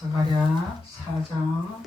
스가랴 4장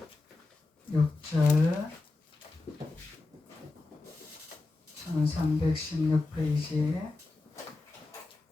6절 1316페이지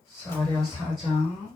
스가랴 4장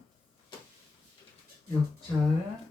6절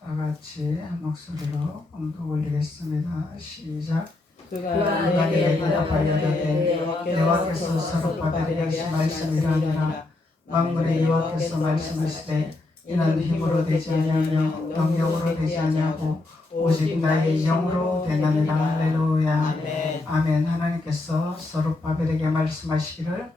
다같이 한 목소리로 봉독 올리겠습니다. 시작. 그가 내게 대답하여되 여호와께서 스룹바벨에게 말씀이라니라. 만군의 여호와께서 말씀하시되 이는 힘으로 되지 아니하며 능력으로 되지 아니하고 오직 나의 영으로 되나니라. 할렐루야. 아멘. 아멘. 하나님께서 스룹바벨에게 말씀하시기를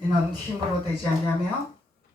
이는 힘으로 되지 아니하며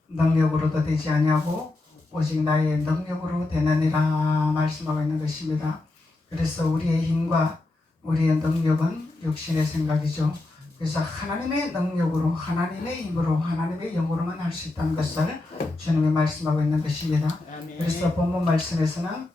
능력으로도 되지 아니하고 오직 나의 능력으로 되느니라 말씀하고 있는 것입니다. 그래서 우리의 힘과 우리의 능력은 육신의 생각이죠. 그래서 하나님의 능력으로, 하나님의 힘으로, 하나님의 영으로만 할 수 있다는 것을 주님이 말씀하고 있는 것입니다. 아멘. 그래서 본문 말씀에서는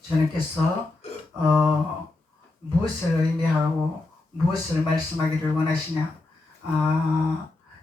주님께서 무엇을 의미하고 무엇을 말씀하기를 원하시냐.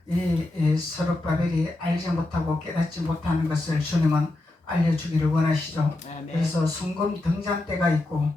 이 스룹바벨이 알지 못하고 깨닫지 못하는 것을 주님은 알려주기를 원하시죠. 아멘. 그래서 순금 등잔대가 있고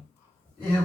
7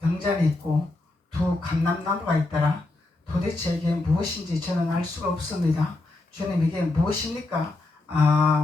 등잔이 있고 2 감람나무가 있더라. 도대체 이게 무엇인지 저는 알 수가 없습니다. 주님 이게 무엇입니까?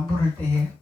물을 때에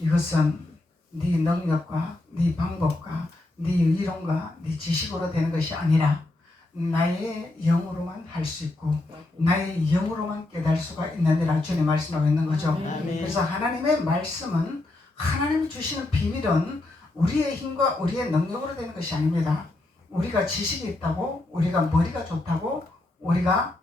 이것은 네 능력과 네 방법과 네 이론과 네 지식으로 되는 것이 아니라 나의 영으로만 할 수 있고 나의 영으로만 깨달을 수가 있느니라 주님 말씀하고 있는 거죠. 아멘. 그래서 하나님의 말씀은 하나님이 주시는 비밀은 우리의 힘과 우리의 능력으로 되는 것이 아닙니다. 우리가 지식이 있다고 우리가 머리가 좋다고 우리가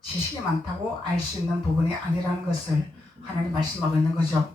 지식이 많다고 알 수 있는 부분이 아니라는 것을 하나님 말씀하고 있는 거죠.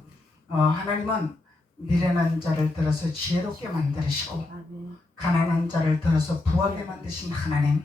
하나님은 미련한 자를 들어서 지혜롭게 만드시고 가난한 자를 들어서 부하게 만드신 하나님.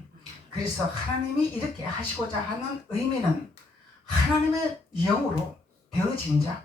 그래서 하나님이 이렇게 하시고자 하는 의미는 하나님의 영으로 되어진 자,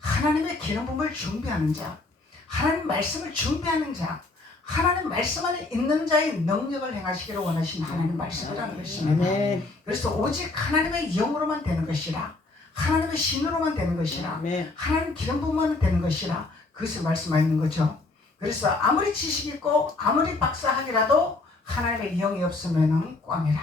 하나님의 기름 부음을 준비하는 자, 하나님 말씀을 준비하는 자, 하나님 말씀 안에 있는 자의 능력을 행하시기를 원하신 하나님 말씀이라는 것입니다. 아멘. 그래서 오직 하나님의 영으로만 되는 것이라, 하나님의 신으로만 되는 것이라, 아멘. 하나님 기름 부음만 되는 것이라 그것을 말씀하는 거죠. 그래서 아무리 지식이 있고 아무리 박사학이라도 하나님의 영이 없으면 꽝이라.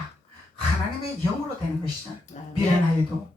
하나님의 영으로 되는 것이죠. 미련하여도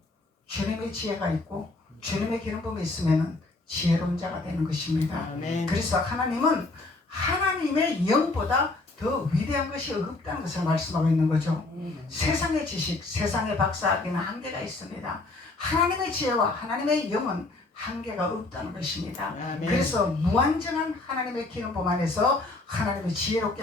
주님의 지혜가 있고 주님의 기름 부음이 있으면 지혜로운 자가 되는 것입니다. 아멘. 그래서 하나님은 하나님의 영보다 더 위대한 것이 없다는 것을 말씀하고 있는 거죠. 세상의 지식, 세상의 박사학에는 한계가 있습니다. 하나님의 지혜와 하나님의 영은 한계가 없다는 것입니다. 아멘. 그래서 무한정한 하나님의 기름 부음 안에서 하나님의 지혜롭게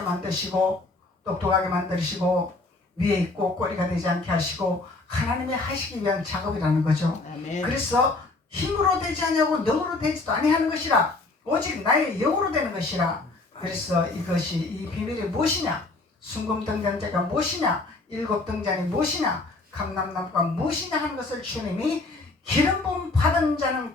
만드시고 똑똑하게 만드시고 위에 있고 꼬리가 되지 않게 하시고 하나님의 하시기 위한 작업이라는 거죠. 아멘. 그래서 힘으로 되지 아니하고 능으로 되지도 아니하는 것이라 오직 나의 영으로 되는 것이라. 그래서 이것이 이 비밀이 무엇이냐? 순금 등잔대가 무엇이냐? 7 등잔이 무엇이냐? 감람나무가 무엇이냐 하는 것을 주님이 기름 부음 받은 자는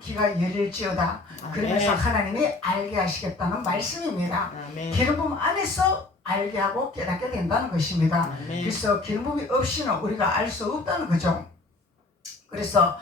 귀가 열릴지어다. 그러면서 하나님이 알게 하시겠다는 말씀입니다. 아멘. 기름 부음 안에서 알게 하고 깨닫게 된다는 것입니다. 아멘. 그래서 기름 부음이 없이는 우리가 알 수 없다는 거죠. 그래서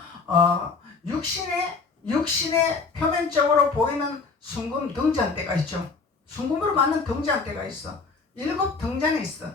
육신의 표면적으로 보이는 순금 등잔대가 있죠. 순금으로 만든 등잔대가 있어. 7 등잔이 있어.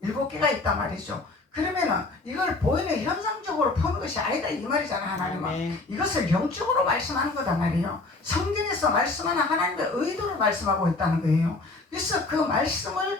7개가 있단 말이죠. 그러면은 이걸 보이는 현상적으로 푸는 것이 아니다 이 말이잖아. 하나님은 아멘. 이것을 영적으로 말씀하는 거단 말이에요. 성경에서 말씀하는 하나님의 의도를 말씀하고 있다는 거예요. 그래서 그 말씀을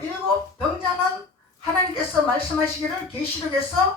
7 등잔은 하나님께서 말씀하시기를 계시록 1장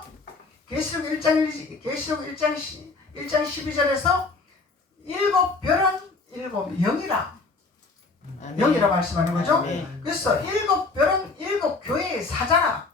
12절에서 7 별은 7 영이라. 영이라 말씀하는 거죠. 아멘. 그래서 7 별은 7 교회의 사자라.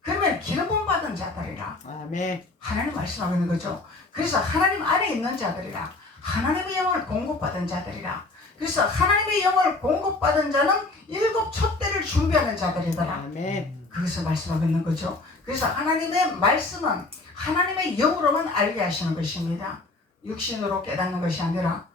그러면 기름 부음 받은 자들이라. 아멘. 하나님 말씀하고 있는 거죠. 그래서 하나님 안에 있는 자들이라. 하나님의 영을 공급받은 자들이라. 그래서 하나님의 영을 공급받은 자는 7 촛대를 준비하는 자들이더라. 아멘. 그것을 말씀하고 있는 거죠. 그래서 하나님의 말씀은 하나님의 영으로만 알게 하시는 것입니다. 육신으로 깨닫는 것이 아니라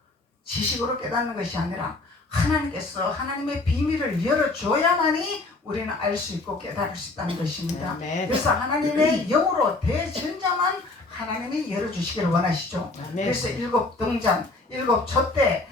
지식으로 깨닫는 것이 아니라 하나님께서 하나님의 비밀을 열어줘야만이 우리는 알 수 있고 깨달을 수 있다는 것입니다. 아멘. 그래서 하나님의 영으로 대전자만 하나님이 열어주시기를 원하시죠. 아멘. 그래서 7 등잔, 7 촛대,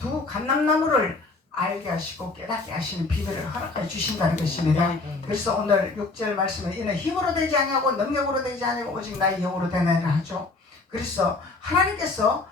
2 감람나무를 알게 하시고 깨닫게 하시는 비밀을 허락해 주신다는 것입니다. 그래서 오늘 6절 말씀은 이는 힘으로 되지 아니하고 능력으로 되지 아니하고 오직 나의 영으로 되느니라 하죠. 그래서 하나님께서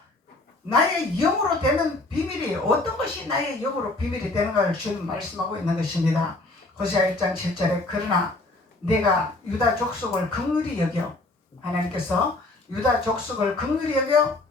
나의 영으로 되는 비밀이 어떤 것이 나의 영으로 비밀이 되는가를 주님 말씀하고 있는 것입니다. 호세아 1장 7절에 그러나 내가 유다 족속을 긍휼히 여겨, 하나님께서 유다 족속을 긍휼히 여겨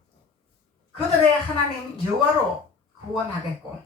그들의 하나님 여호와로 구원하겠고,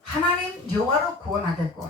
하나님 여호와로 구원하겠고,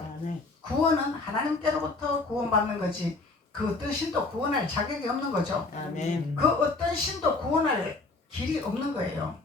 구원은 하나님께로부터 구원받는 거지 그 어떤 신도 구원할 자격이 없는 거죠. 아멘. 그 어떤 신도 구원할 길이 없는 거예요.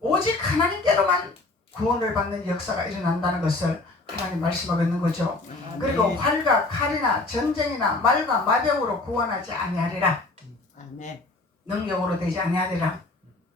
오직 하나님께로만 구원을 받는 역사가 일어난다는 것을 하나님 말씀하고 있는 거죠. 그리고 활과 칼이나 전쟁이나 말과 마병으로 구원하지 아니하리라. 아멘. 능력으로 되지 아니하리라.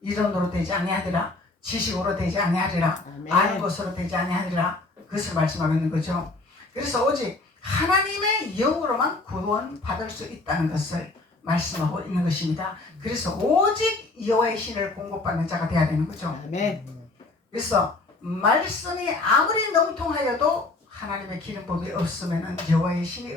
이론으로 되지 아니하리라. 지식으로 되지 아니하리라. 아멘. 아는 것으로 되지 아니하리라. 그것을 말씀하고 있는 거죠. 그래서 오직 하나님의 영으로만 구원받을 수 있다는 것을 말씀하고 있는 것입니다. 그래서 오직 여호와의 신을 공급받는 자가 되어야 되는 거죠. 아멘. 그래서 말씀이 아무리 능통하여도 하나님의 기름법이 없으면은, 여호와의 신이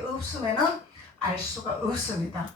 없으면은 알 수가 없습니다.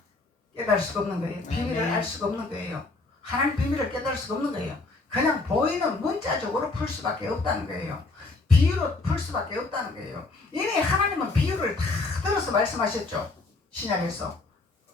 깨달을 수가 없는 거예요. 비밀을 알 수가 없는 거예요. 하나님 비밀을 깨달을 수가 없는 거예요. 그냥 보이는 문자적으로 풀 수밖에 없다는 거예요. 비유로 풀 수밖에 없다는 거예요. 이미 하나님은 비유를 다 들어서 말씀하셨죠. 신약에서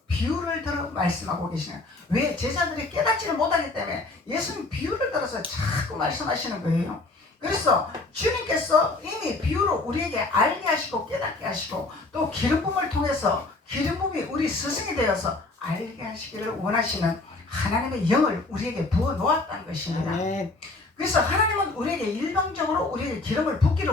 비유를 들어 말씀하고 계시는, 왜? 제자들이 깨닫지를 못하기 때문에 예수님 비유를 들어서 자꾸 말씀하시는 거예요. 그래서 주님께서 이미 비유로 우리에게 알게 하시고 깨닫게 하시고 또 기름 부음을 통해서 기름 부음이 우리 스승이 되어서 알게 하시기를 원하시는 하나님의 영을 우리에게 부어 놓았다는 것입니다. 아멘. 그래서 하나님은 우리에게 일방적으로 우리에게 기름을 붓기를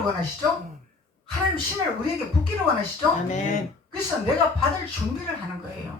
원하시죠. 하나님 신을 우리에게 붓기를 원하시죠. 아멘. 그래서 내가 받을 준비를 하는 거예요.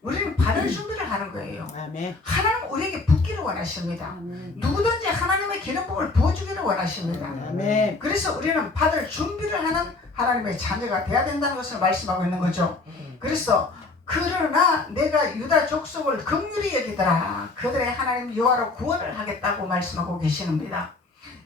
우리는 받을 준비를 하는 거예요. 아멘. 하나님은 우리에게 붓기를 원하십니다. 아멘. 누구든지 하나님의 기름 부음을 부어주기를 원하십니다. 아멘. 그래서 우리는 받을 준비를 하는 하나님의 자녀가 돼야 된다는 것을 말씀하고 있는 거죠. 그래서 그러나 내가 유다 족속을 긍휼히 여기더라. 그들의 하나님 여호와로 구원을 하겠다고 말씀하고 계시는니다.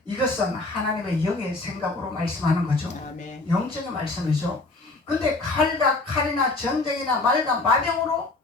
이것은 하나님의 영의 생각으로 말씀하는 거죠. 아멘. 영적인 말씀이죠. 근데 칼이나 전쟁이나 말과 마병으로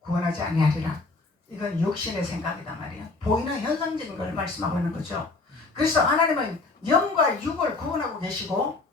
구원하지 아니하리라. 이건 육신의 생각이다 말이야. 보이는 현상적인 걸 말씀하고 있는 거죠. 그래서 하나님은 영과 육을 구분하고 계시고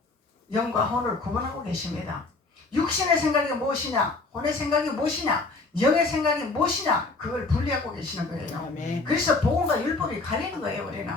영과 혼을 구분하고 계십니다. 육신의 생각이 무엇이냐, 혼의 생각이 무엇이냐, 영의 생각이 무엇이냐, 그걸 분리하고 계시는 거예요. 아멘. 그래서 복음과 율법이 갈리는 거예요. 우리는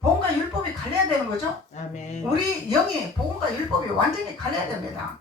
복음과 율법이 갈려야 되는 거죠. 아멘. 우리 영이 복음과 율법이 완전히 갈려야 됩니다.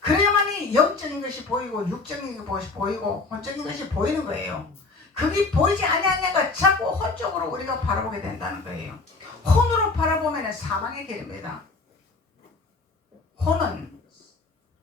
그래야만이 영적인 것이 보이고 육적인 것이 보이고 혼적인 것이 보이는 거예요. 그게 보이지 아니하냐가 자꾸 혼적으로 우리가 바라보게 된다는 거예요. 혼으로 바라보면 사망의 길입니다. 혼은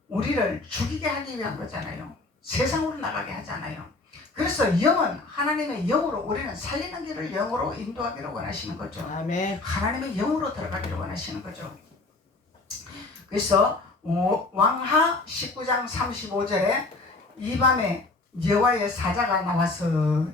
우리를 죽이게 하기 위한 거잖아요. 세상으로 나가게 하잖아요. 그래서 영은 하나님의 영으로 우리는 살리는 길을 영으로 인도하기를 원하시는 거죠. 아멘. 하나님의 영으로 들어가기를 원하시는 거죠. 그래서 왕하 19장 35절에 이 밤에 여호와의 사자가 나와서,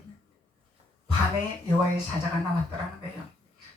밤에 여호와의 사자가 나왔더라는 거예요.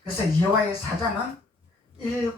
그래서 여호와의 사자는 7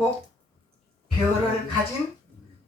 별을 가진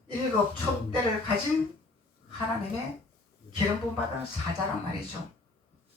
7 촛대를 가진 하나님의 기름 부음 받은 사자란 말이죠.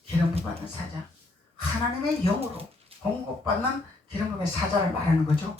기름 부음 받은 사자, 하나님의 영으로 공급받는 기름 부음의 사자를 말하는 거죠.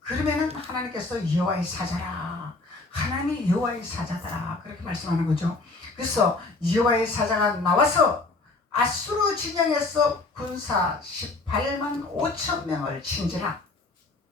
그러면은 하나님께서 여호와의 사자라, 하나님이 여호와의 사자더라, 그렇게 말씀하는 거죠. 그래서 여호와의 사자가 나와서 아수르 진영에서 군사 18만 5천 명을 친지라.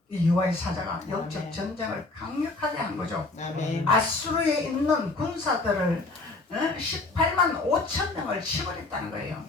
이 여호와의 사자가 영적 전쟁을 강력하게 한 거죠. 아멘. 아수르에 있는 군사들을 18만 5천 명을 치버렸다는 거예요.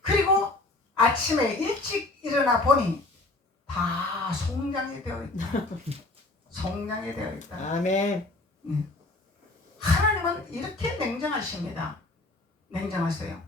그리고 아침에 일찍 일어나 보니 다 송장이 되어 있다. 송장이 되어 있다. 아멘. 하나님은 이렇게 냉정하십니다. 냉정하세요.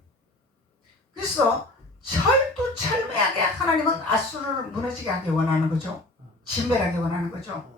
그래서 철두철미하게 하나님은 아수르를 무너지게 하기 원하는 거죠. 진멸하기 원하는 거죠.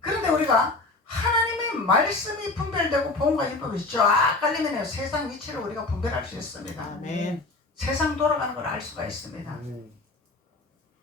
그런데 우리가 하나님의 하나님 말씀이 분별되고 본과 율법이 쫙 깔리면 세상 위치를 우리가 분별할 수 있습니다. 아멘. 세상 돌아가는 걸 알 수가 있습니다. 아멘.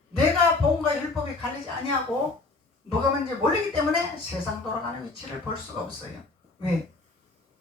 내가 본과 율법이 갈리지 아니하고 뭐가 뭔지 모르기 때문에 세상 돌아가는 위치를 볼 수가 없어요. 왜?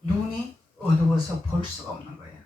눈이 어두워서 볼 수가 없는 거예요.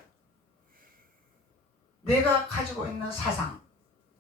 내가 가지고 있는 사상,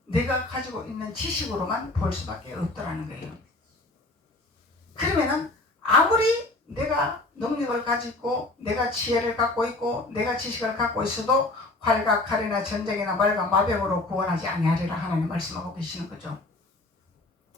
내가 가지고 있는 지식으로만 볼 수밖에 없더라는 거예요. 그러면은 아무리 내가 능력을 가지고 내가 지혜를 갖고 있고 내가 지식을 갖고 있어도 활과 칼이나 전쟁이나 말과 마병으로 구원하지 아니하리라 하나님 말씀하고 계시는 거죠.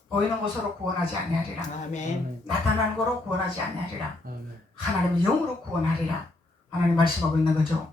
보이는 것으로 구원하지 아니하리라. 아멘. 나타나는 것으로 구원하지 아니하리라. 아멘. 하나님의 영으로 구원하리라. 하나님 말씀하고 있는 거죠.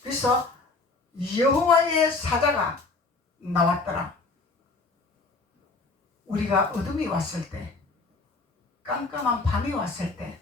그래서 여호와의 사자가 나왔더라. 우리가 어둠이 왔을 때, 깜깜한 밤이 왔을 때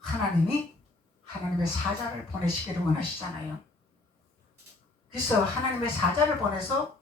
하나님이 하나님의 사자를 보내시기를 원하시잖아요. 그래서 하나님의 사자를 보내서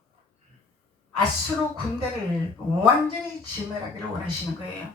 아수르 군대를 완전히 진멸하기를 원하시는 거예요.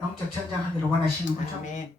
영적 전쟁하기를 원하시는 거죠. 아멘.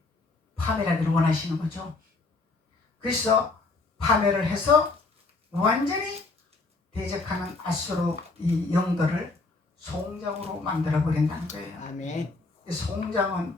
파멸하기를 원하시는 거죠. 그래서 파멸을 해서 완전히 대적하는 아수르 이 영들을 송장으로 만들어 버린다는 거예요. 아멘. 송장은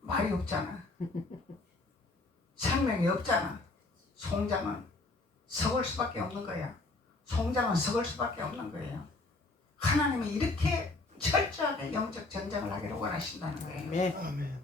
말이 없잖아. 생명이 없잖아. 송장은 썩을 수밖에 없는 거야. 송장은 썩을 수밖에 없는 거예요. 하나님이 이렇게 철저하게 영적 전쟁을 하기를 원하신다는 거예요. 아멘.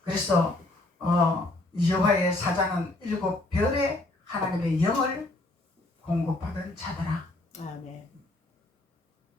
그래서 여호와의 사자는 7별의 하나님의 영을 공급받은 자더라. 아멘.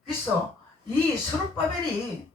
그래서 이 스룹바벨이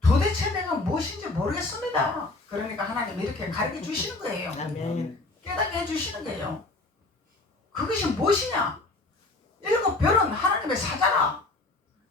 도대체 내가 무엇인지 모르겠습니다. 그러니까 하나님이 이렇게 가르쳐 주시는 거예요. 아멘. 깨닫게 해주시는 거예요. 그것이 무엇이냐? 7별은 하나님의 사자라.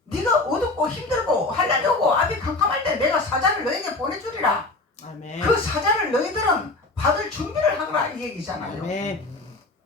네가 어둡고 힘들고 하려고 앞이 캄캄할 때 내가 사자를 너에게 보내주리라. 아멘. 그 사자를 너희들은 받을 준비를 하거라 이 얘기잖아요. 아멘.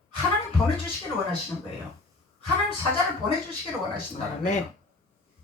하나님 보내주시기를 원하시는 거예요. 하나님 사자를 보내주시기를 원하신다는 거예요. 아멘.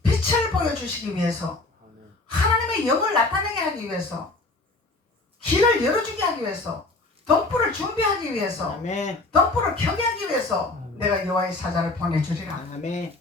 빛을 보여주시기 위해서, 하나님의 영을 나타내게 하기 위해서, 길을 열어주게 하기 위해서, 덤불을 준비하기 위해서, 아멘. 덤불을 켜게 하기 위해서 내가 여호와의 사자를 보내주리라. 아멘.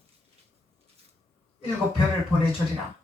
7별을 보내주리라.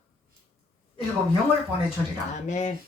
7영을 보내주리라. 아멘.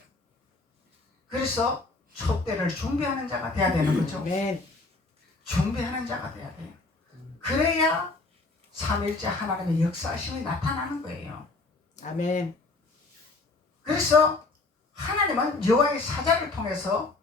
그래서 촛대를 준비하는 자가 돼야 되는 거죠. 아멘. 준비하는 자가 돼야 돼요. 그래야 삼일째 하나님의 역사하심이 나타나는 거예요. 아멘. 그래서 하나님은 여호와의 사자를 통해서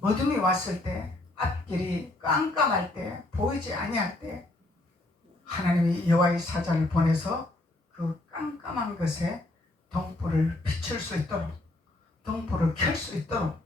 어둠이 왔을 때, 앞길이 깜깜할 때, 보이지 아니할 때 하나님이 여호와의 사자를 보내서 그 깜깜한 것에 등불을 비출 수 있도록, 등불을 켤 수 있도록,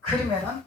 그러면은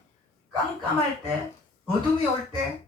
깜깜할 때, 어둠이 올 때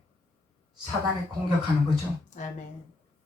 사단이 공격하는 거죠. 아멘.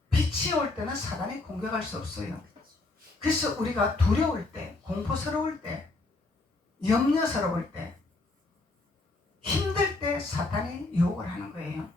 빛이 올 때는 사단이 공격할 수 없어요. 그래서 우리가 두려울 때, 공포스러울 때, 염려스러울 때, 힘들 때 사탄이 유혹을 하는 거예요.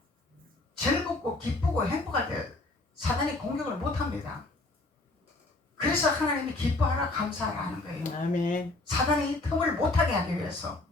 즐겁고 기쁘고 행복할 때 사단이 공격을 못합니다. 그래서 하나님이 기뻐하라 감사하라 하는 거예요. 아멘. 사단이 이 틈을 못하게 하기 위해서.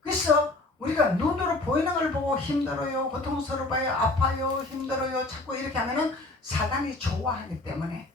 그래서 우리가 눈으로 보이는 걸 보고 힘들어요, 고통스러워요, 아파요, 힘들어요 자꾸 이렇게 하면은 사단이 좋아하기 때문에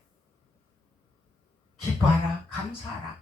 기뻐하라 감사하라,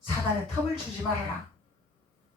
사단의 틈을 주지 말아라.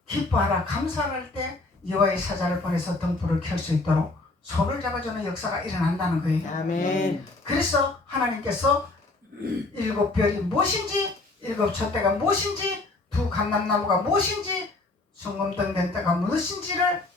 기뻐하라 감사할 때 여호와의 사자를 보내서 등불을 켤 수 있도록 손을 잡아주는 역사가 일어난다는 거예요. 아멘. 그래서 하나님께서 7별이 무엇인지, 7촛대가 무엇인지, 2 감람나무가 무엇인지, 순금등 된 때가 무엇인지를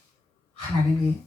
하나님이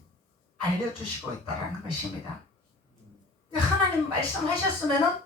알려주시고 있다는 것입니다. 하나님 말씀하셨으면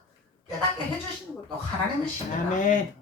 깨닫게 해주시는 것도 하나님이십니다. 아멘.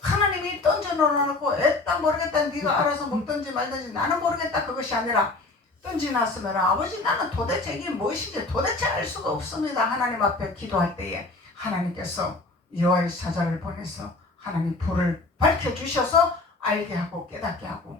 하나님이 던져놓고 애따 모르겠다, 네가 알아서 먹든지 말든지 나는 모르겠다, 그것이 아니라 던지놨으면 아버지 나는 도대체 이게 무엇인지 도대체 알 수가 없습니다. 하나님 앞에 기도할 때에 하나님께서 여호와의 사자를 보내서 하나님 불을 밝혀주셔서 알게 하고 깨닫게 하고,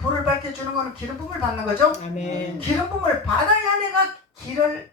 불을 밝혀주는 거는 기름 부음을 받는 거죠. 아멘. 기름 부음을 받아야 내가 길을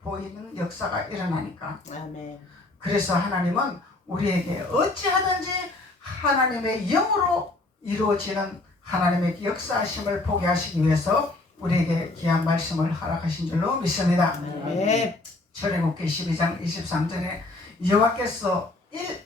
보이는 역사가 일어나니까. 아멘. 그래서 하나님은 우리에게 어찌하든지 하나님의 영으로 이루어지는 하나님의 역사하심을 보게 하시기 위해서 우리에게 귀한 말씀을 허락하신 줄로 믿습니다. 아멘. 출애굽기 12장 23절에 여호와께서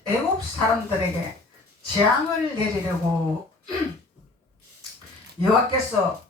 애굽 사람들에게 재앙을 내리려고 여호와께서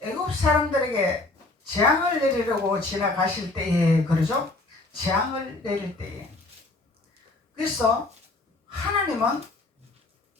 애굽 사람들에게 재앙을 내리려고 지나가실 때에 그러죠? 재앙을 내릴 때에 그래서 하나님은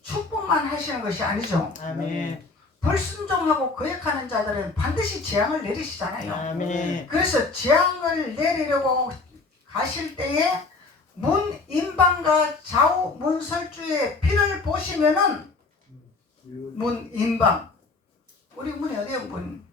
축복만 하시는 것이 아니죠. 아멘. 불순종하고 거역하는 자들은 반드시 재앙을 내리시잖아요. 아멘. 그래서 재앙을 내리려고 가실 때에 문 임방과 좌우 문설주의 피를 보시면은 문 임방 우리 문이 어디에 문?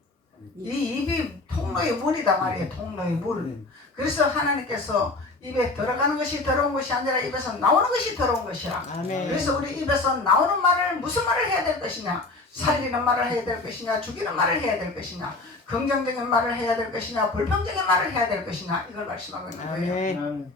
이 입이 통로의 문이다 말이에요. 통로의 문. 그래서 하나님께서 입에 들어가는 것이 더러운 것이 아니라 입에서 나오는 것이 더러운 것이라. 아멘. 그래서 우리 입에서 나오는 말을 무슨 말을 해야 될 것이냐? 살리는 말을 해야 될 것이냐? 죽이는 말을 해야 될 것이냐? 긍정적인 말을 해야 될 것이냐? 불평적인 말을 해야 될 것이냐? 이걸 말씀하고 있는 거예요. 아멘.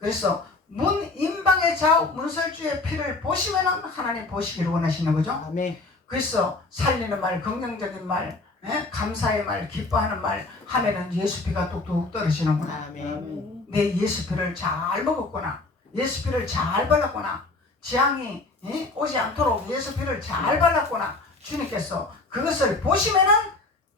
그래서 문 임방의 좌우 문설주의 피를 보시면은 하나님 보시기를 원하시는 거죠. 아멘. 그래서 살리는 말, 긍정적인 말, 감사의 말, 기뻐하는 말 하면은 예수 피가 뚝뚝 떨어지는구나. 아멘. 내 예수 피를 잘 먹었구나. 예수 피를 잘 발랐구나. 재앙이 오지 않도록 예수 피를 잘 발랐구나. 주님께서 그것을 보시면은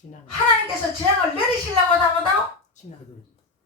지나가. 하나님께서 재앙을 내리시려고 하다가도 지나가.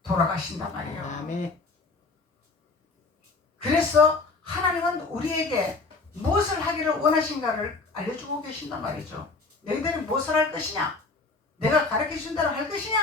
돌아가신단 말이에요. 아멘. 그래서 하나님은 우리에게 무엇을 하기를 원하신가를 알려주고 계신단 말이죠. 너희들은 무엇을 할 것이냐? 내가 가르쳐준 대로 할 것이냐?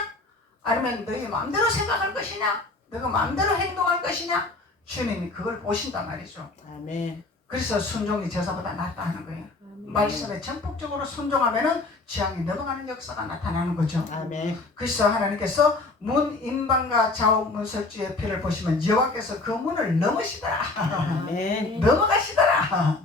아니면 너희 마음대로 생각할 것이냐? 너가 마음대로 행동할 것이냐? 주님이 그걸 보신단 말이죠. 아멘. 그래서 순종이 제사보다 낫다 하는 거예요. 말씀에 전폭적으로 순종하면은 재앙이 넘어가는 역사가 나타나는 거죠. 아멘. 그래서 하나님께서 문 임방과 좌우 문설주의 피를 보시면 여호와께서 그 문을 넘으시더라. 아멘. 넘어가시더라.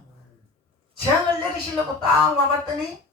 재앙을 내리시려고 딱 와봤더니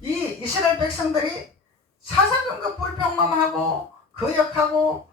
이 이스라엘 백성들이 사사건급 불평만하고 거역하고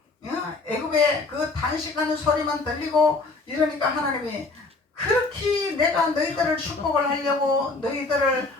애굽의 그 단식하는 소리만 들리고 이러니까 하나님이 그렇게 내가 너희들을 축복을 하려고 너희들을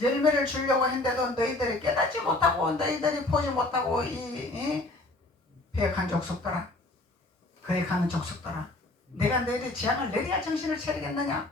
열매를 주려고 했는데도 너희들이 깨닫지 못하고 너희들이 보지 못하고 이 배역한 족속들아 거역하는 족속들아 내가 너희들 재앙을 내려야 정신을 차리겠느냐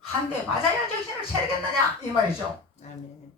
한 대 맞아야 정신을 차리겠느냐 이 말이죠. 아멘.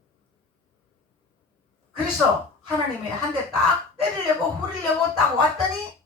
그래서 하나님이 한 대 딱 때리려고 후리려고 딱 왔더니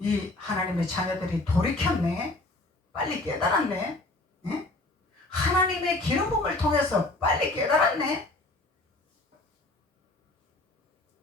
이 하나님의 자녀들이 돌이켰네. 빨리 깨달았네. 하나님의 기름 부음을 통해서 빨리 깨달았네.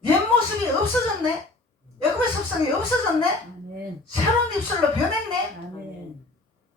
옛 모습이 없어졌네. 애굽의 습성이 없어졌네. 아멘. 새로운 입술로 변했네. 아멘.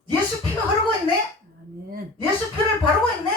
예수 피가 흐르고 있네. 아멘. 예수 피를 바르고 있네.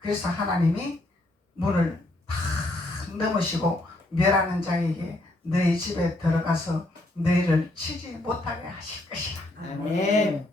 그래서 하나님이 문을 탁 넘으시고 멸하는 자에게 너희 집에 들어가서 너희를 치지 못하게 하실 것이라. 아멘.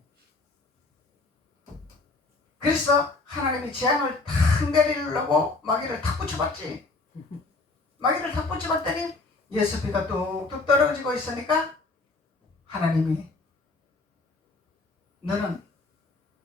그래서 하나님이 재앙을 탁 내리려고 마귀를 탁 붙여봤지. 마귀를 탁 붙여봤더니 예수 피가 뚝뚝 떨어지고 있으니까 하나님이 너는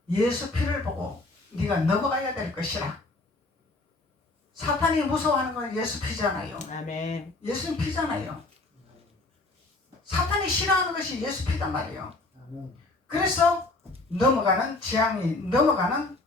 예수 피를 보고 네가 넘어가야 될 것이라. 사탄이 무서워하는 건 예수 피잖아요. 아멘. 예수는 피잖아요. 사탄이 싫어하는 것이 예수 피단 말이에요. 그래서 넘어가는 재앙이 넘어가는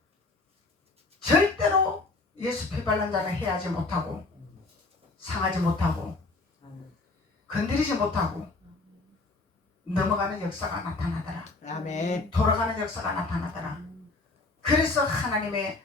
절대로 예수 피 발란 자는 해하지 못하고 상하지 못하고 건드리지 못하고 넘어가는 역사가 나타나더라. 아멘. 돌아가는 역사가 나타나더라. 그래서 하나님의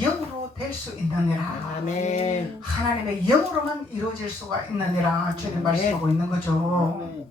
영으로 될 수 있느니라. 아멘. 하나님의 영으로만 이루어질 수가 있느니라 주님 말씀하고 있는 거죠.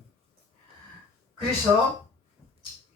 그래서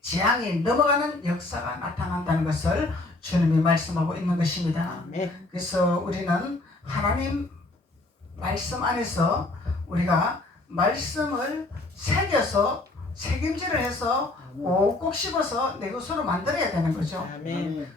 재앙이 넘어가는 역사가 나타난다는 것을 주님이 말씀하고 있는 것입니다. 아멘. 그래서 우리는 하나님 말씀 안에서 우리가 말씀을 새겨서 새김질을 해서 꼭꼭 씹어서 내 것으로 만들어야 되는 거죠. 아멘.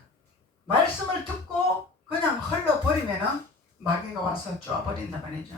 말씀을 듣고 그냥 흘러버리면은 마귀가 와서 쪼아버린단 말이죠.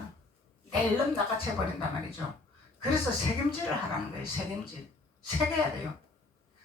낼름 낚아채 버린단 말이죠. 그래서 책임질을 하라는 거예요. 책임질. 새겨야 돼요.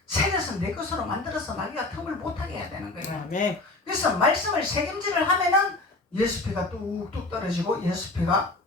새겨서 내 것으로 만들어서 마귀가 틈을 못하게 해야 되는 거예요. 아멘. 그래서 말씀을 책임질을 하면은 예수 피가 뚝뚝 떨어지고 예수 피가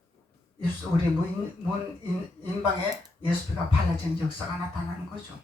우리 인방에 예수 피가 발라지는 역사가 나타나는 거죠.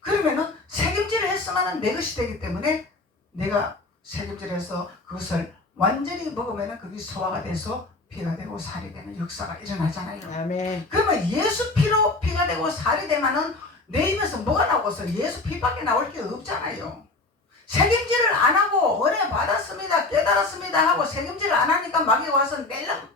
그러면은 책임질을 했으면은 내 것이 되기 때문에 내가 책임질해서 그것을 완전히 먹으면은 그게 소화가 돼서 피가 되고 살이 되는 역사가 일어나잖아요. 아멘. 그러면 예수 피로 피가 되고 살이 되면은 내 입에서 뭐가 나오겠어? 예수 피밖에 나올 게 없잖아요. 책임질을 안 하고 은혜 받았습니다, 깨달았습니다 하고 책임질을 안 하니까 마귀가 와서 낼름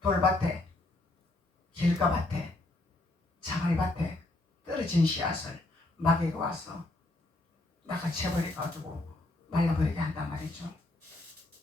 돌밭에, 길가밭에, 장아리밭에 떨어진 씨앗을 마귀가 와서 낚아채버려가지고 말라버리게 한단 말이죠.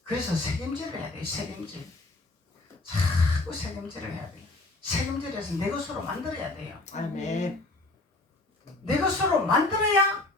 그래서 책임질을 해야 돼요. 책임질. 자꾸 책임질을 해야 돼요. 책임질해서 내 것으로 만들어야 돼요. 아멘. 내 것으로 만들어야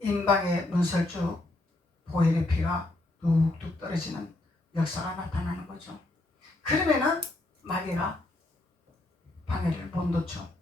인방의 문설주 보혈의 피가 뚝뚝 떨어지는 역사가 나타나는 거죠. 그러면은 마귀가 방해를 못 놓죠.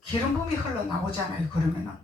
기름 부음이 흘러나오잖아요. 그러면은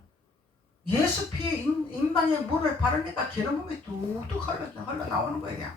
예수 피 인방의 물을 바르니까 기름 부음이 뚝뚝 흘러나오는 거예요.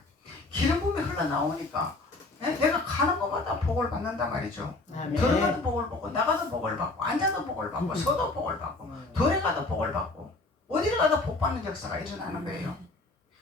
기름 부음이 흘러나오니까 내가 가는 곳마다 복을 받는단 말이죠. 아멘. 들어가도 복을 받고 나가도 복을 받고 앉아도 복을 받고 서도 복을 받고 돌에 가도 복을 받고 어디를 가도 복 받는 역사가 일어나는 거예요.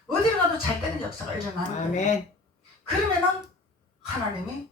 어디를 가도 잘 되는 역사가 일어나는 거예요. 아멘. 그러면은 하나님이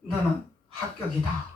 너는 합격이다.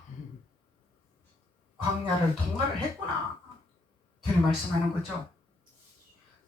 광야를 통과를 했구나. 주님 말씀하는 거죠.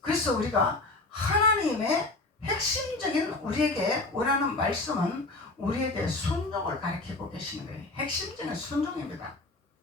그래서 우리가 하나님의 핵심적인 우리에게 원하는 말씀은 우리에게 순종을 가르치고 계시는 거예요. 핵심적인 순종입니다.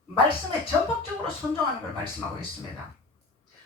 말씀에 전폭적으로 순종하는 걸 말씀하고 있습니다.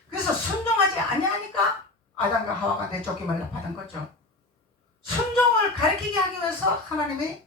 그래서 순종하지 아니하니까 아담과 하와가 내쫓김을 받은 거죠. 순종을 가르치게 하기 위해서 하나님이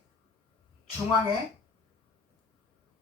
중앙에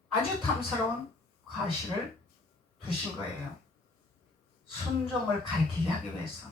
아주 탐스러운 과실을 두신 거예요. 순종을 가르치게 하기 위해서.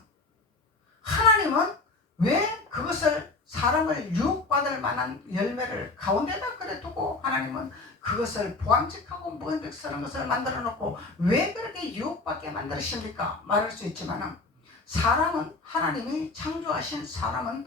하나님은 왜 그것을 사람을 유혹받을 만한 열매를 가운데다 그래 두고 하나님은 그것을 보암직하고 무한백스러운 것을 만들어 놓고 왜 그렇게 유혹받게 만드십니까? 말할 수 있지만 사람은 하나님이 창조하신 사람은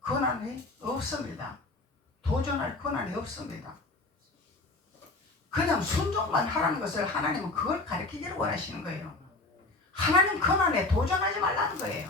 권한이 없습니다. 도전할 권한이 없습니다. 그냥 순종만 하라는 것을 하나님은 그걸 가르치기를 원하시는 거예요. 하나님 권한에 도전하지 말라는 거예요.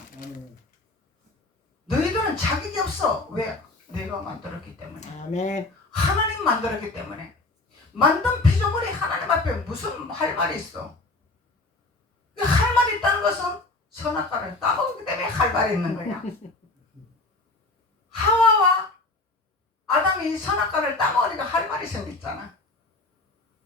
너희들은 자격이 없어. 왜? 내가 만들었기 때문에. 아멘. 하나님 만들었기 때문에. 만든 피조물이 하나님 앞에 무슨 할 말이 있어? 할 말이 있다는 것은 선악과를 따먹기 때문에 할 말이 있는 거야. 하와와 아담이 선악과를 따먹으니까 할 말이 생겼잖아.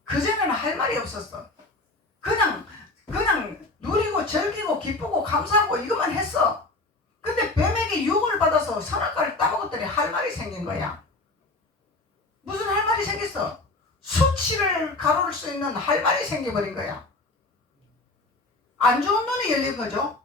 그전에는 할 말이 없었어. 그냥 누리고 즐기고 기쁘고 감사하고 이것만 했어. 근데 뱀에게 유혹을 받아서 선악과를 따먹었더니 할 말이 생긴 거야. 무슨 할 말이 생겼어? 수치를 가로를 수 있는 할 말이 생겨버린 거야. 안 좋은 눈이 열린 거죠.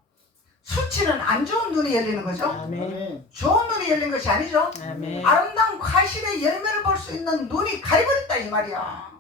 수치는 안 좋은 눈이 열리는 거죠. 아멘. 좋은 눈이 열린 것이 아니죠. 아멘. 아름다운 과실의 열매를 볼 수 있는 눈이 가려버렸다 이 말이야.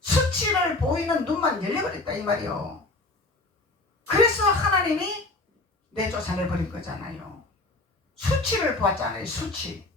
수치를 보이는 눈만 열려버렸다 이 말이요. 그래서 하나님이 내쫓아내버린 거잖아요. 수치를 보았잖아요. 수치.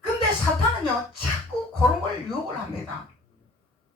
근데 사탄은요 자꾸 그런 걸 유혹을 합니다.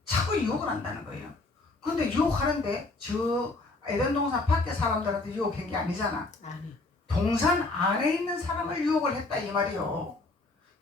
자꾸 유혹을 한다는 거예요. 근데 유혹하는데 저 에덴 동산 밖에 사람들한테 유혹한 게 아니잖아. 아멘. 동산 안에 있는 사람을 유혹을 했다 이 말이요.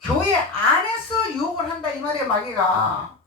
교회 안에서 유혹을 한다 이 말이에요. 마귀가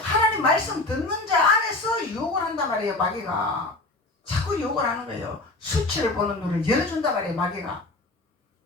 하나님 말씀 듣는 자 안에서 유혹을 한단 말이에요. 마귀가 자꾸 유혹을 하는 거예요. 수치를 보는 눈을 열어준단 말이에요. 마귀가.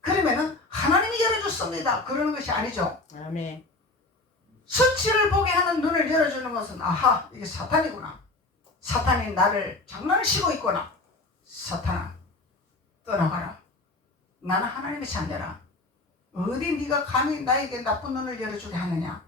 그러면은 하나님이 열어줬습니다 그러는 것이 아니죠. 아멘. 수치를 보게 하는 눈을 열어주는 것은 아하 이게 사탄이구나. 사탄이 나를 장난을 치고 있구나. 사탄아 떠나가라. 나는 하나님의 자녀라. 어디 네가 감히 나에게 나쁜 눈을 열어주게 하느냐.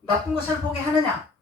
나쁜 것을 보게 하느냐.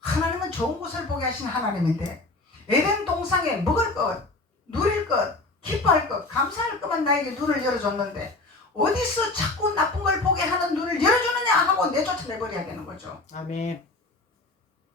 하나님은 좋은 것을 보게 하신 하나님인데 에덴 동산에 먹을 것, 누릴 것, 기뻐할 것, 감사할 것만 나에게 눈을 열어줬는데 어디서 자꾸 나쁜 걸 보게 하는 눈을 열어주느냐 하고 내쫓아내버려야 되는 거죠. 아멘.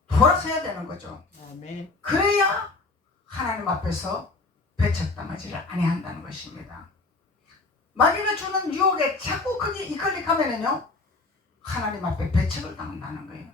돌아서야 되는 거죠. 아멘. 그래야 하나님 앞에서 배척당하지를 아니한다는 것입니다. 마귀가 주는 유혹에 자꾸 거기 이끌릭하면은요 하나님 앞에 배척을 당한다는 거예요.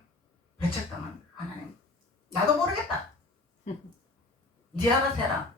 배척당한 하나님 나도 모르겠다. 네 알아서 해라.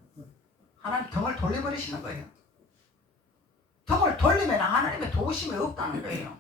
하나님 등을 돌려버리시는 거예요. 등을 돌리면 하나님의 도우심이 없다는 거예요.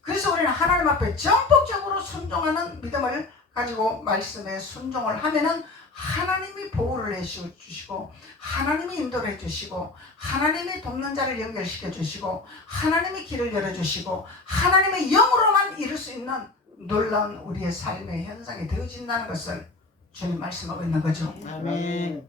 그래서 우리는 하나님 앞에 전폭적으로 순종하는 믿음을 가지고 말씀에 순종을 하면은 하나님이 보호를 해주시고 하나님이 인도를 해주시고 하나님이 돕는 자를 연결시켜 주시고 하나님이 길을 열어주시고 하나님의 영으로만 이룰 수 있는 놀라운 우리의 삶의 현상이 되어진다는 것을 주님 말씀하고 있는 거죠. 아멘.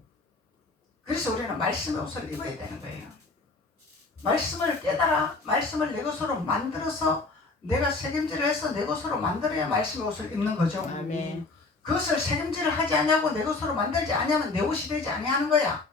그래서 우리는 말씀의 옷을 입어야 되는 거예요. 말씀을 깨달아 말씀을 내 것으로 만들어서 내가 책임질을 해서 내 것으로 만들어야 말씀의 옷을 입는 거죠. 아멘. 그것을 책임질을 하지 않냐고 내 것으로 만들지 않으면 내 옷이 되지 아니하는 거야.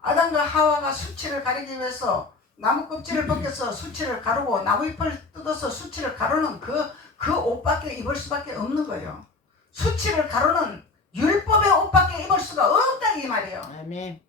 아담과 하와가 수치를 가리기 위해서 나무 껍질을 벗겨서 수치를 가르고 나무 잎을 뜯어서 수치를 가르는 그 옷밖에 입을 수밖에 없는 거예요. 수치를 가르는 율법의 옷밖에 입을 수가 없다 이 말이에요. 아멘.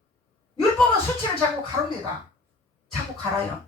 율법은 수치를 자꾸 가릅니다. 자꾸 갈아요.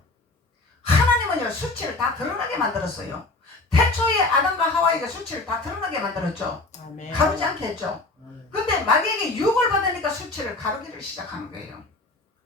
하나님은요 수치를 다 드러나게 만들었어요. 태초에 아담과 하와에게 수치를 다 드러나게 만들었죠. 아멘. 가르지 않게 했죠. 근데 마귀에게 유혹을 받으니까 수치를 가르기를 시작하는 거예요.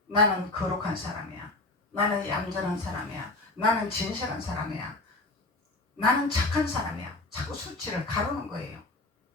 나는 거룩한 사람이야. 나는 얌전한 사람이야. 나는 진실한 사람이야. 나는 착한 사람이야. 자꾸 수치를 가르는 거예요.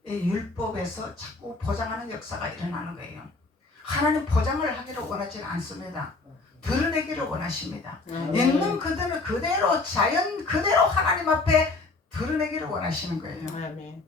이 율법에서 자꾸 포장하는 역사가 일어나는 거예요. 하나님 포장을 하기를 원하지 않습니다. 드러내기를 원하십니다. 있는 그대로 자연 그대로 하나님 앞에 드러내기를 원하시는 거예요. 아멘.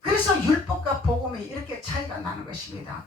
그래서 율법과 복음이 이렇게 차이가 나는 것입니다.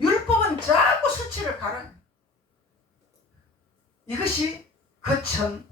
율법은 자꾸 수치를 가른 이것이 거천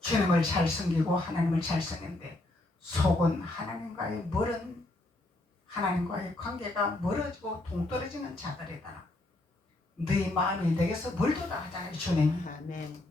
주님을 잘 섬기고 하나님을 잘 섬기는데 속은 하나님과의 관계가 멀어지고 동떨어지는 자들이다. 네 마음이 내게서 멀도다 하잖아요. 주님이. 아멘.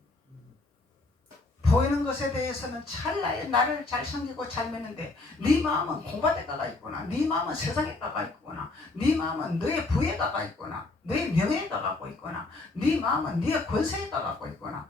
보이는 것에 대해서는 찰나에 나를 잘 섬기고 잘 믿는데 네 마음은 공밭에 가가 있구나. 네 마음은 세상에 가가 있구나. 네 마음은 너의 부에 가가 있구나. 너의 명예에 가갖고 있구나. 네 마음은 너의 권세에 가갖고 있구나.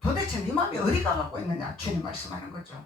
도대체 네 마음이 어디 가갖고 있느냐 주님 말씀하는 거죠.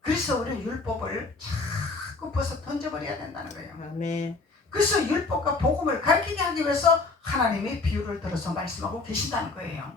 그래서 우리는 율법을 자꾸 벗어 던져버려야 된다는 거예요. 아멘. 그래서 율법과 복음을 가르치게 하기 위해서 하나님이 비유를 들어서 말씀하고 계신다는 거예요.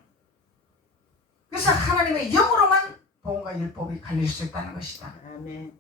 그래서 하나님의 영으로만 복음과 율법이 갈릴 수 있다는 것이다. 아멘.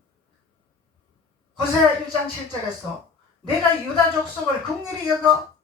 호세아 1장 7절에서 내가 유다 족속을 긍휼히 여겨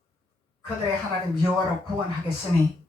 그들의 하나님 여호와로 구원하겠으니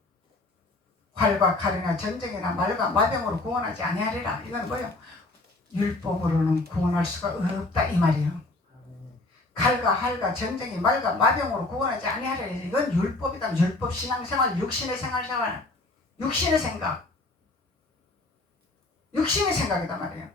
활과 칼이나 전쟁이나 말과 마병으로 구원하지 아니하리라. 이건 뭐예요? 율법으로는 구원할 수가 없다 이 말이에요. 칼과 활과 전쟁이 말과 마병으로 구원하지 아니하리라. 이건 율법이다. 율법 신앙생활, 육신의 생활, 육신의 생각. 육신의 생각이다 말이에요.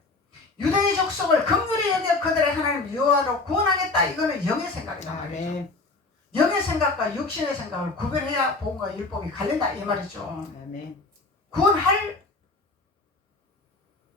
유대의 족속을 긍휼히 여겨 그들의 하나님 여호와로 구원하겠다. 이거는 영의 생각이다 말이죠. 아멘. 영의 생각과 육신의 생각을 구별해야 복음과 율법이 갈린다 이 말이죠. 아멘. 구원할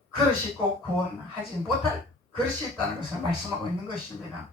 그릇이 있고 구원하지 못할 그릇이 있다는 것을 말씀하고 있는 것입니다.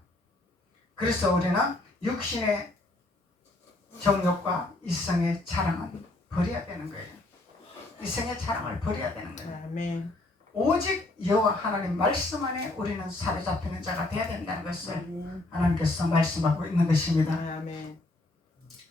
그래서 우리는 육신의 정욕과 이성의 자랑은 버려야 되는 거예요. 이성의 자랑을 버려야 되는 거예요. 아멘. 오직 여호와 하나님 말씀 안에 우리는 사로잡히는 자가 되어야 된다는 것을 하나님께서 말씀하고 있는 것입니다. 아멘.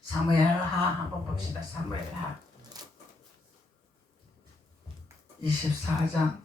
사무엘하 한번 봅시다. 사무엘하 24장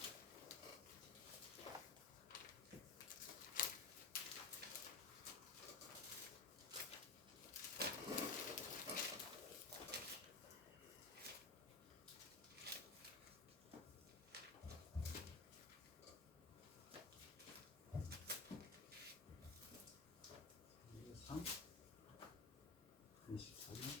24년?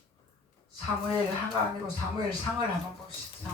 사무엘하가 아니고 사무엘상을 한번 봅시다.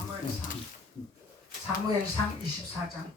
사무엘상 24장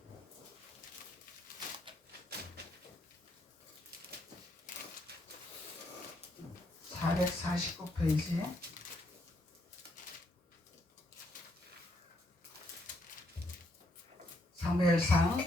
449페이지. 사무엘상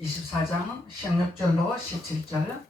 24장 16절로 17절.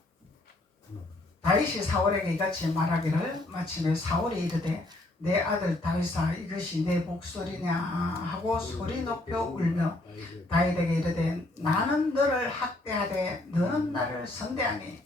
다윗이 사울에게 이같이 말하기를 마침내 사울이 이르되 내 아들 다윗아 이것이 내 목소리냐 하고 소리 높여 울며 다윗에게 이르되 나는 너를 학대하되 너는 나를 선대하니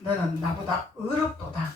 너는 나보다 어렵도다.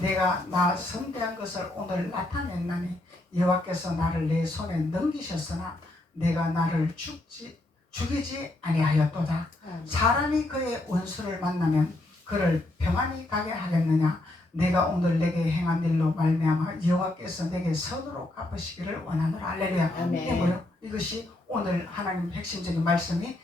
내가 나 선대한 것을 오늘 나타냈나니 여호와께서 나를 내 손에 넘기셨으나 내가 나를 죽이지 아니하였도다. 사람이 그의 원수를 만나면 그를 평안히 가게 하겠느냐. 내가 오늘 내게 행한 일로 말미암아 여호와께서 내게 선으로 갚으시기를 원하노라. 할렐루야. 아멘. 이게 뭐예요? 이것이 오늘 하나님 핵심적인 말씀이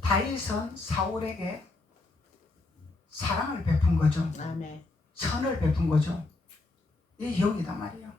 다윗은 사울에게 사랑을 베푼 거죠. 아멘. 선을 베푼 거죠. 이 영이단 말이에요.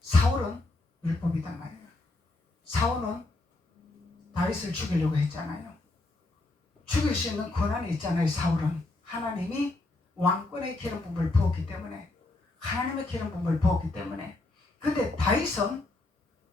사울은 율법이단 말이에요. 사울은 다윗을 죽이려고 했잖아요. 죽일 수 있는 권한이 있잖아요. 사울은 하나님이 왕권의 기름 부음을 부었기 때문에, 하나님의 기름 부음을 부었기 때문에. 근데 다윗은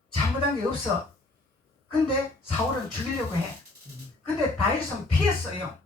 잘못한 게 없어. 근데 사울은 죽이려고 해. 근데 다윗은 피했어요.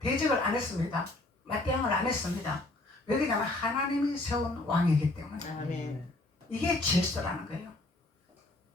대적을 안 했습니다. 맞대응을 안 했습니다. 왜냐하면 하나님이 세운 왕이기 때문에. 아멘. 이게 질서라는 거예요.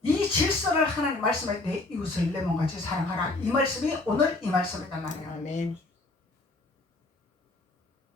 이 질서를 하나님 말씀에 내 이웃을 내 몸같이 사랑하라. 이 말씀이 오늘 이 말씀이단 말이에요. 아멘.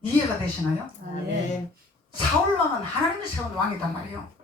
이해가 되시나요? 아멘. 사울 왕은 하나님이 세운 왕이단 말이에요.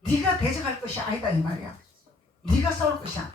네가 대적할 것이 아니다 이 말이야. 네가 싸울 것이야.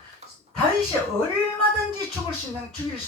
다윗이 얼마든지 죽일 수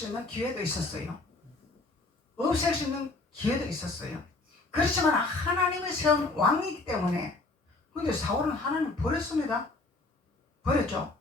있는 기회도 있었어요. 없앨 수 있는 기회도 있었어요. 그렇지만 하나님이 세운 왕이기 때문에. 근데 사울은 하나님 버렸습니다. 버렸죠.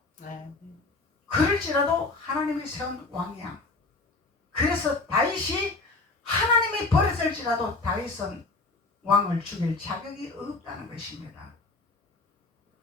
그럴지라도 하나님이 세운 왕이야. 그래서 다윗이 하나님이 버렸을지라도 다윗은 왕을 죽일 자격이 없다는 것입니다.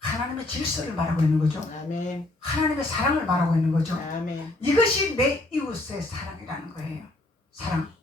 하나님의 질서를 말하고 있는 거죠. 아멘. 하나님의 사랑을 말하고 있는 거죠. 아멘. 이것이 내 이웃의 사랑이라는 거예요. 사랑.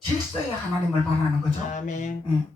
질서의 하나님을 말하는 거죠. 아멘.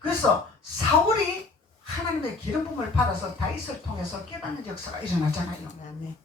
그래서 사울이 하나님의 기름 부음을 받아서 다윗을 통해서 깨닫는 역사가 일어나잖아요. 아멘.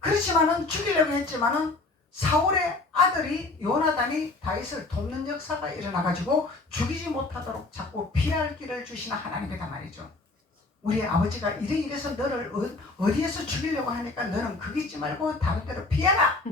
그렇지만은 죽이려고 했지만은 사울의 아들이 요나단이 다윗을 돕는 역사가 일어나가지고 죽이지 못하도록 자꾸 피할 길을 주시는 하나님이란 말이죠. 우리 아버지가 이래서 너를 어디에서 죽이려고 하니까 너는 거기 있지 말고 다른 데로 피해라.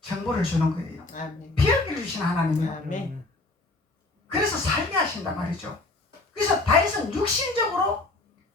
정보를 주는 거예요. 아멘. 피할 길을 주시는 하나님이에요. 아멘. 그래서 살게 하신단 말이죠. 그래서 다윗은 육신적으로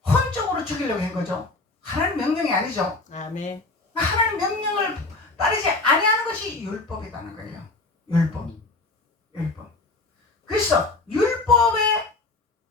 혼적으로 죽이려고 한 거죠. 하나님 명령이 아니죠. 아멘. 하나님 명령을 따르지 아니하는 것이 율법이라는 거예요. 율법. 그래서 율법에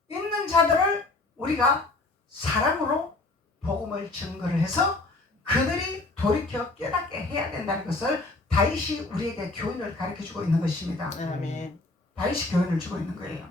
있는 자들을 우리가 사랑으로 복음을 증거를 해서 그들이 돌이켜 깨닫게 해야 된다는 것을 다윗이 우리에게 교훈을 가르쳐주고 있는 것입니다. 아멘. 다윗이 교훈을 주고 있는 거예요.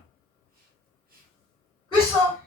그래서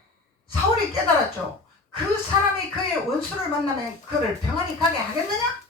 사울이 깨달았죠. 그 사람이 그의 원수를 만나면 그를 평안히 가게 하겠느냐?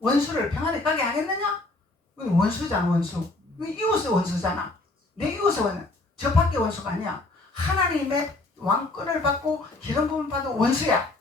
원수를 평안히 가게 하겠느냐? 원수잖아. 원수. 이웃의 원수잖아. 내 이웃의 원수. 저 밖에 원수가 아니야. 하나님의 왕권을 받고 기름 부음을 받은 원수야.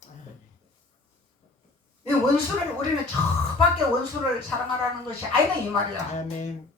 이 원수를 우리는 저 밖에 원수를 사랑하라는 것이 아니다 이 말이야. 아멘.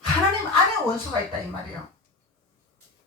하나님 안에 원수가 있다 이 말이에요.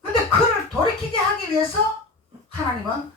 근데 그를 돌이키게 하기 위해서 하나님은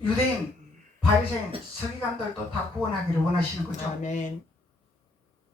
유대인, 바리새인, 서기관들도 다 구원하기를 원하시는 거죠. 아멘.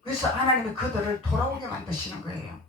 그래서 하나님이 그들을 돌아오게 만드시는 거예요.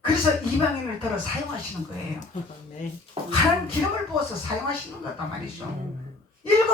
그래서 이방인을 들어 사용하시는 거예요. 아멘. 하나님 기름을 부어서 사용하시는 거단 말이죠. 7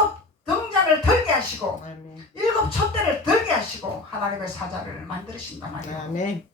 등잔을 들게 하시고 아멘. 7 촛대를 들게 하시고 하나님의 사자를 만드신단 말이에요. 아멘.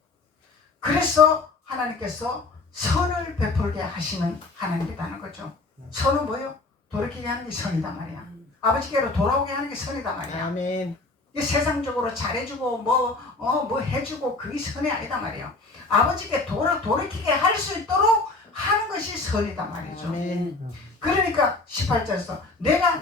그래서 하나님께서 선을 베풀게 하시는 하나님이라는 거죠. 선은 뭐예요? 돌이키게 하는 게 선이단 말이야. 아버지께로 돌아오게 하는 게 선이단 말이야. 아멘. 이게 세상적으로 잘해주고 뭐 해주고 그게 선이 아니다 말이에요. 아버지께 돌이키게 할 수 있도록 하는 것이 선이단 말이죠. 아멘. 그러니까 18절에서 내가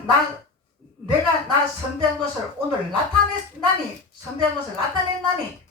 내가 나 선대한 것을 오늘 나타냈나니, 선대한 것을 나타냈나니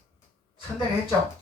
선대를 했죠.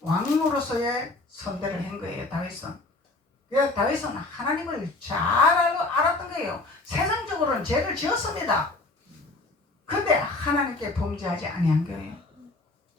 왕으로서의 선대를 한 거예요, 다윗은. 그래서 다윗은 하나님을 잘 알았던 거예요. 세상적으로는 죄를 지었습니다. 근데 하나님께 범죄하지 아니한 거예요.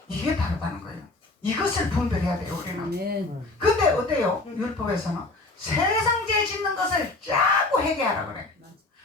이게 다르다는 거예요. 이것을 분별해야 돼요, 우리는. 아멘. 근데 어때요? 율법에서는 세상 죄 짓는 것을 자꾸 회개하라 그래.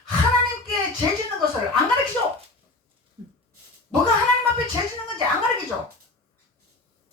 하나님께 죄 짓는 것을 안 가르치죠. 뭐가 하나님 앞에 죄 짓는 건지 안 가르치죠.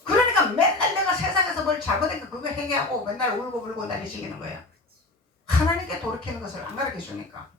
그러니까 맨날 내가 세상에서 뭘 잘못했고 그거 회개하고 맨날 울고 불고 난리 지기는 거야. 하나님께 돌이키는 것을 안 가르쳐 주니까.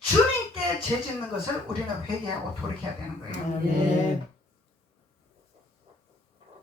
주님께 죄 짓는 것을 우리는 회개하고 돌이켜야 되는 거예요. 아멘.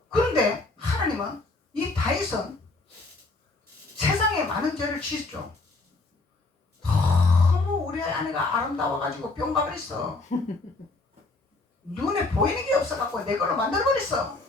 그런데 하나님은 이 다윗은 세상에 많은 죄를 짓죠. 너무 우리 아내가 아름다워가지고 뿅 가버렸어. 눈에 보이는 게 없어갖고 내 걸로 만들어버렸어.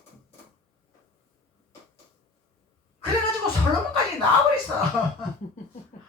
그래가지고 솔로몬까지 나와버렸어.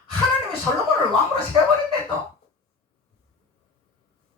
하나님이 솔로몬을 왕으로 세워버린대 또.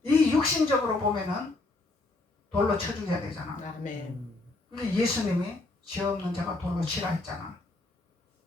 이 육신적으로 보면은 돌로 쳐 죽여야 되잖아. 아멘. 그게 예수님이 죄 없는 자가 돌로 치라 했잖아.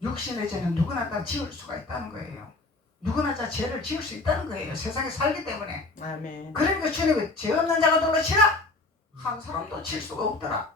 육신의 죄는 누구나 다 지을 수가 있다는 거예요. 누구나 다 죄를 지을 수 있다는 거예요. 세상에 살기 때문에. 아멘. 그러니까 주님이 죄 없는 자가 돌로 치라! 한 사람도 칠 수가 없더라.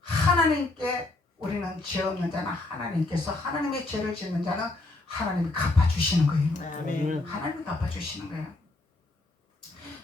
하나님께 우리는 죄 없는 자는 하나님께서, 하나님의 죄를 짓는 자는 하나님이 갚아주시는 거예요. 아멘. 하나님이 갚아주시는 거예요.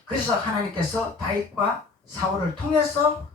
그래서 하나님께서 다윗과 사울을 통해서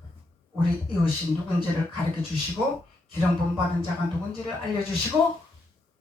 우리 이웃이 누군지를 가르쳐 주시고, 기름 부음 받은 자가 누군지를 알려주시고,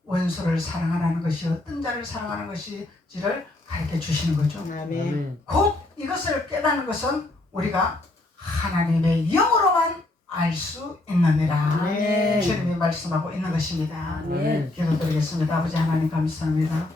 원수를 사랑하라는 것이 어떤 자를 사랑하는 것인지를 가르쳐 주시는 거죠. 아멘. 곧 이것을 깨닫는 것은 우리가 하나님의 영으로만 알 수 있느니라. 아멘. 주님이 말씀하고 있는 것입니다. 아멘. 기도드리겠습니다. 아버지 하나님 감사합니다.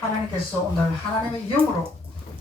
하나님께서 오늘 하나님의 영으로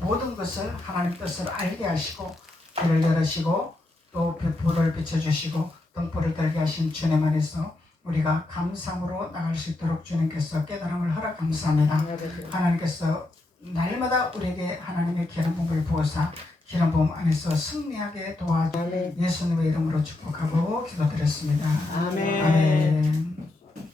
모든 것을 하나님 뜻을 알게 하시고 귀를 열으시고 또 불을 비춰주시고 등불을 들게 하신 주님 안에서 우리가 감상으로 나갈 수 있도록 주님께서 깨달음을 허락 감사합니다. 하나님께서 날마다 우리에게 하나님의 기름 부음을 부어서 기름 부음 안에서 승리하게 도와줘 예수님의 이름으로 축복하고 기도드렸습니다. 아멘. 아멘.